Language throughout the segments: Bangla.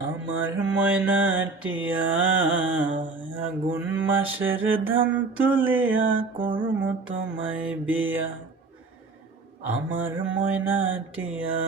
আমার ময়নাটিয়া আগুন মাসের ধান তুলিয়া করম তোমায় বিয়া। আমার ময়নাটিয়া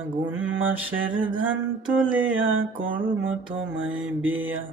আগুন মাসের ধান তুলিয়া করম তোমায় বিয়া।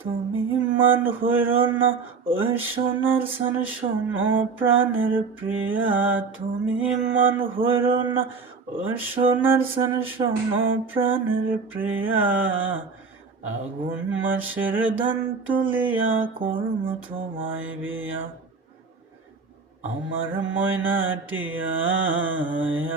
তুমি মান হইর না ওই সোনার সান শোনো প্রাণের প্রিয়া। তুমি মান হইর না ওই সোনার সান শোনো প্রাণের প্রিয়া। আগুন মাসের ধান তুলিয়া করম তোমায় বিয়া। আমার ময়নাটিয়া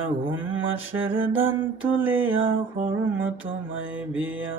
আগুন মাসের ধান তুলিয়া করম তোমায় বিয়া।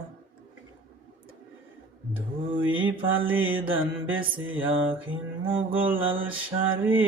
দুই পালি ধান বেচিয়া কিনমু গোলাল শাড়ি,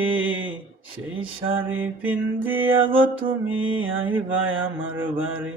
সেই শাড়ি পিন্দিয়া গো তুমি আইবা আমার বাড়ি।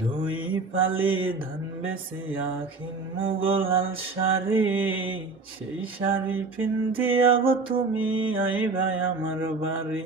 দুই পালি ধান বেচিয়া কিনমু গোলাল শাড়ি, সেই শাড়ি পিন্দিয়া গো তুমি আইবা আমার বাড়ি।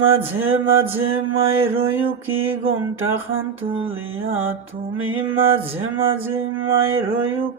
মাঝে মাঝে মায়ের কি ঘুমটা খান তুলিয়া, তুমি মাঝে মাঝে মায়ের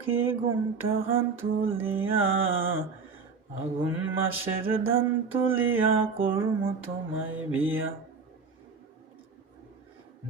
কি ঘুমটা খান তুলিয়া। আগুন মাসের ধান তুলিয়া করম তোমায় বিয়া।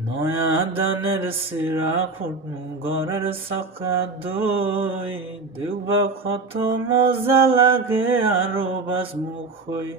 নয়া দানের সিরা ফুটমু ঘরের চাকা দই, দেখবা কত মজা লাগে আরো বাজমু খই।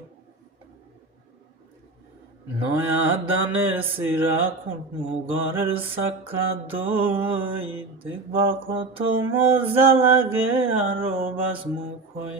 নয়া দানের সিরা খুঁটমু ঘরের চাকা দই, দেখবা কত মজা লাগে আরো বাজমু খই।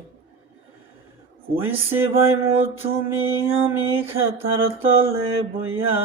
কইছি বাইমু তুমি আমি খেতার তলে বইয়া,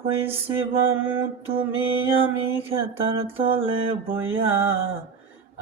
কইছি বামু তুমি আমি খেতার তলে বইয়া।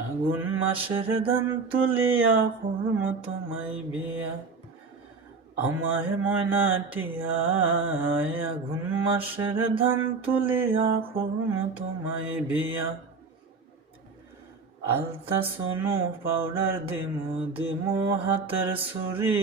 আগুন মাসের ধান তুলিয়া করম তোমায় বিয়া। আমার ময়নাটিয়া আগুন মাসের ধান তুলিয়া করম তোমায় বিয়া। আলতা সোনু পাউডার দিমু দিমু হাতের ছুরি,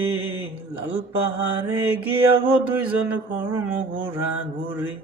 লাল পাহাড়ে গিয়া গো দুইজন করম ঘোরা ঘুরি।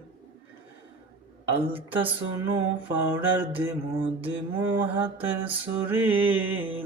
আলতা সোনু পাউডার দিমু দিমু হাতের ছুরি,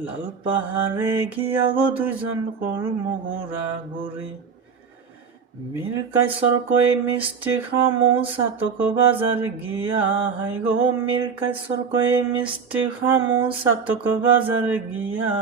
লাল পাহাড়ে গিয়া গো দুইজন করম ঘোরা ঘুরি। মীর কাইসর কই মিষ্টি খামু সাতক বাজার গিয়া, হাই গো মীর কাইসর কই মিষ্টি খামু সাতক বাজার গিয়া।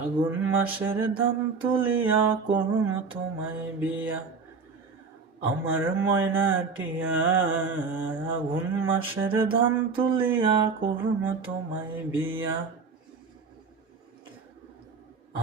আগুন মাসের ধান তুলিয়া করম তোমায় বিয়া। আমার ময়নাটিয়া আগুন মাসের ধান তুলিয়া করম তোমায় বিয়া।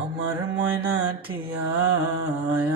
আমার ময়নাটিয়া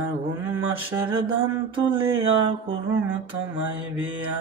আগুন মাসের ধান তুলিয়া করম তোমায় বিয়া।